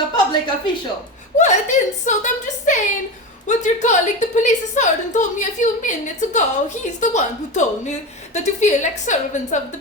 a public official. What insult? I'm just saying. What your colleague, the police sergeant, told me a few minutes ago. He's the one who told me that you feel like servants of the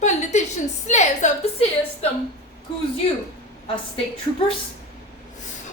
politicians, slaves of the system. Who's you? Us state troopers?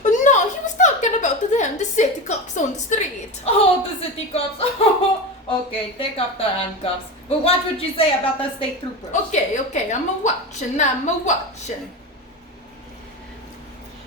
No, he was talking about the city cops on the street. Oh, the city cops. Oh, okay, take off the handcuffs. But watch what you say about the state troopers. Okay, I'm a-watching.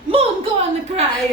Won't go on the cry.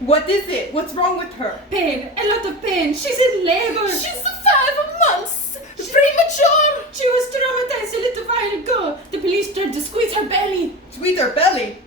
What is it? What's wrong with her? Pain, a lot of pain. She's in labor. She's 5 months. Premature. She was traumatized a little while ago. The police tried to squeeze her belly. Squeeze her belly?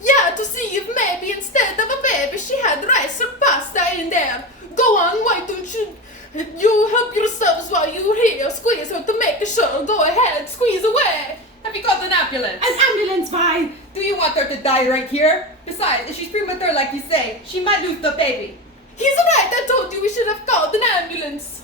Yeah, to see if maybe instead of a baby she had rice or pasta in there. Go on, why don't you help yourselves while you're here? Squeeze her to make sure. Go ahead, squeeze away. Have you called an ambulance? An ambulance, why? Do you want her to die right here? Besides, if she's premature like you say, she might lose the baby. He's right, I told you we should have called an ambulance.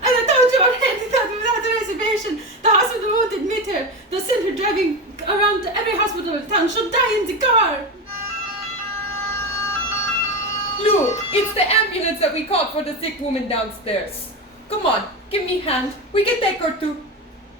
And I told you already that without a reservation, the hospital won't admit her. They'll send her driving around every hospital in town. She'll die in the car. Look, it's the ambulance that we called for the sick woman downstairs. Come on, give me a hand. We can take her too.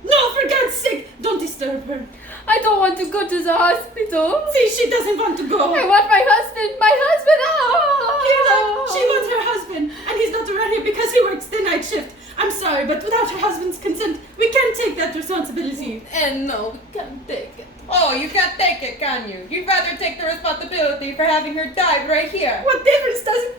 No, for God's sake, don't disturb her. I don't want to go to the hospital. See, she doesn't want to go. I want my husband. Hear that? She wants her husband, and he's not around here because he works the night shift. I'm sorry, but without her husband's consent, we can't take that responsibility. And no, we can't take it. Oh, you can't take it, can you? You'd rather take the responsibility for having her die right here. What difference does it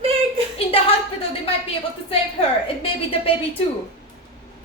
make? In the hospital, they might be able to save her, and maybe the baby too.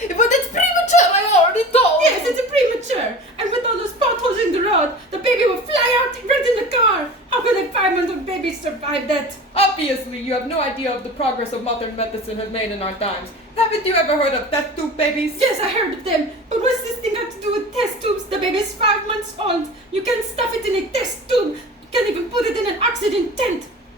But it's premature, I already told. Yes, it's a premature. And with all those potholes in the road, the baby will fly out right in the car. How could a 5-month-old baby survive that? Obviously, you have no idea of the progress of modern medicine has made in our times. Haven't you ever heard of test tube babies? Yes, I heard of them. But what's this thing got to do with test tubes? The baby's 5 months old. You can't stuff it in a test tube. You can't even put it in an oxygen tent.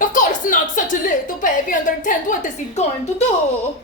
Of course not, such a little baby under 10. What is he going to do?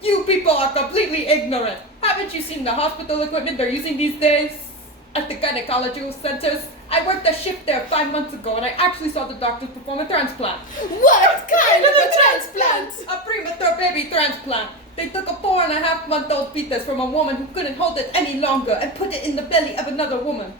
You people are completely ignorant. Haven't you seen the hospital equipment they're using these days? At the gynecological centers? I worked a shift there 5 months ago and I actually saw the doctors perform a transplant. What kind of a transplant? A premature baby transplant. They took a 4.5-month-old fetus from a woman who couldn't hold it any longer and put it in the belly of another woman.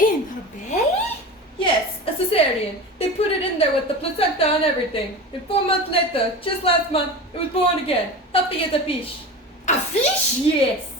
In her belly? Yes, a cesarean. They put it in there with the placenta and everything. And 4 months later, just last month, it was born again. Healthy as a fish. A fish? Yes.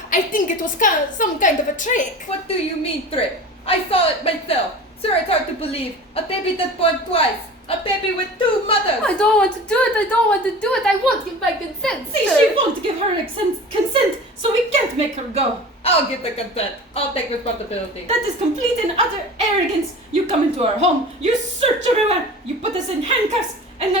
I think it was some kind of a trick. What do you mean trick? I saw it myself. Sir, it's hard to believe. A baby that's born twice. A baby with 2 mothers. I don't want to do it. I won't give my consent. See, sir. she won't give her consent, so we can't make her go. I'll give the consent. I'll take responsibility. That is complete and utter arrogance. You come into our home, you search everywhere, you put us in handcuffs, and now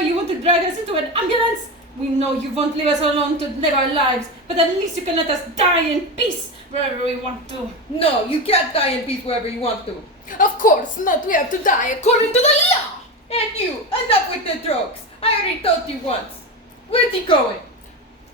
you want to drag us into an ambulance? We know you won't leave us alone to live our lives, but at least you can let us die in peace wherever we want to. No, you can't die in peace wherever you want to. Of course not. We have to die according to the law. And you, enough with the jokes. I already told you once. Where's he going?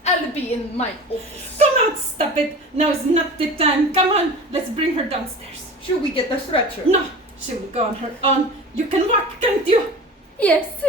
I'll be in my office. Come out, stop it. Now is not the time. Come on, let's bring her downstairs. Should we get the stretcher? No, she will go on her own. You can walk, can't you? Yes.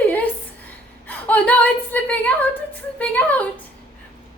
Oh no, it's slipping out.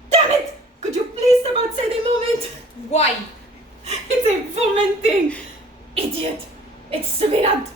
Damn it! Could you please stop outside a moment? Why? It's a woman thing. Idiot. It's slipping out.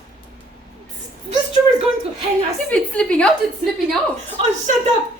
This trooper is going to hang us. If it's slipping out, it's slipping out. Oh, shut up!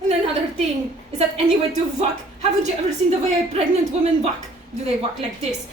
And another thing, is that any way to walk? Haven't you ever seen the way a pregnant woman walk? Do they walk like this?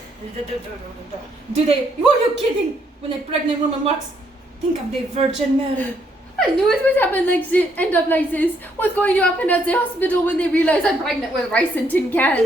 Do they? Who are you kidding? When a pregnant woman walks, think of the Virgin Mary. I knew it would happen like this, end up like this. What's going to happen at the hospital when they realize I'm pregnant with rice and tin cans?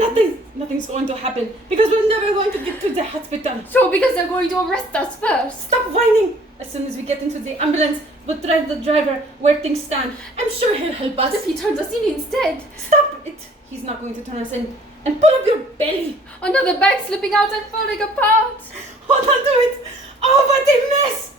Nothing's going to happen because we're never going to get to the hospital. So because they're going to arrest us first. Stop whining! As soon as we get into the ambulance, we'll drive the driver where things stand. I'm sure he'll help us. If he turns us in instead. Stop it! He's not going to turn us in. And pull up your belly! Another bag slipping out and falling apart. Hold on to it! Oh, what a mess!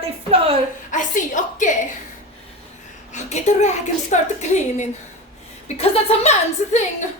dirty floor. I see, okay. I'll get a rag and start the cleaning. Because that's a man's thing.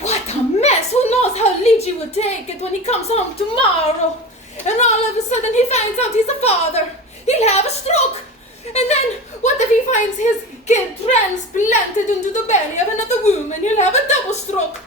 What a mess! Who knows how Luigi will take it when he comes home tomorrow? And all of a sudden he finds out he's a father. He'll have a stroke. And then, what if he finds his kid transplanted into the belly of another woman? He'll have a double stroke.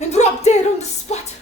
And drop dead on the spot.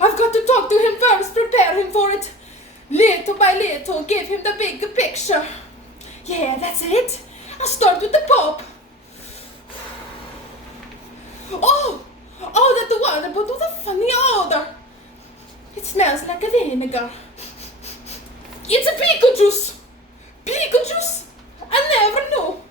I've got to talk to him first, prepare him for it. Little by little, give him the big picture. Yeah, that's it. I'll start with the Pope. Oh, that water bottle with a funny odor. It smells like a vinegar. It's a pickle juice. Pickle juice? I never knew.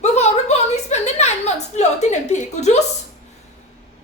Before we're born, we spend the 9 months floating in pickle juice.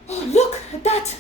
Oh, look at that.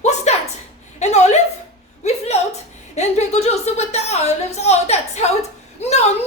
What's that? An olive? We float in pickle juice with the olives. Oh, that's how it... No.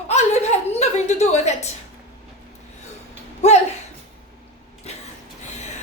Olive had nothing to do with it. Well,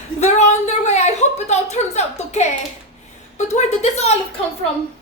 they're on their way. I hope it all turns out okay. But where did this olive come from?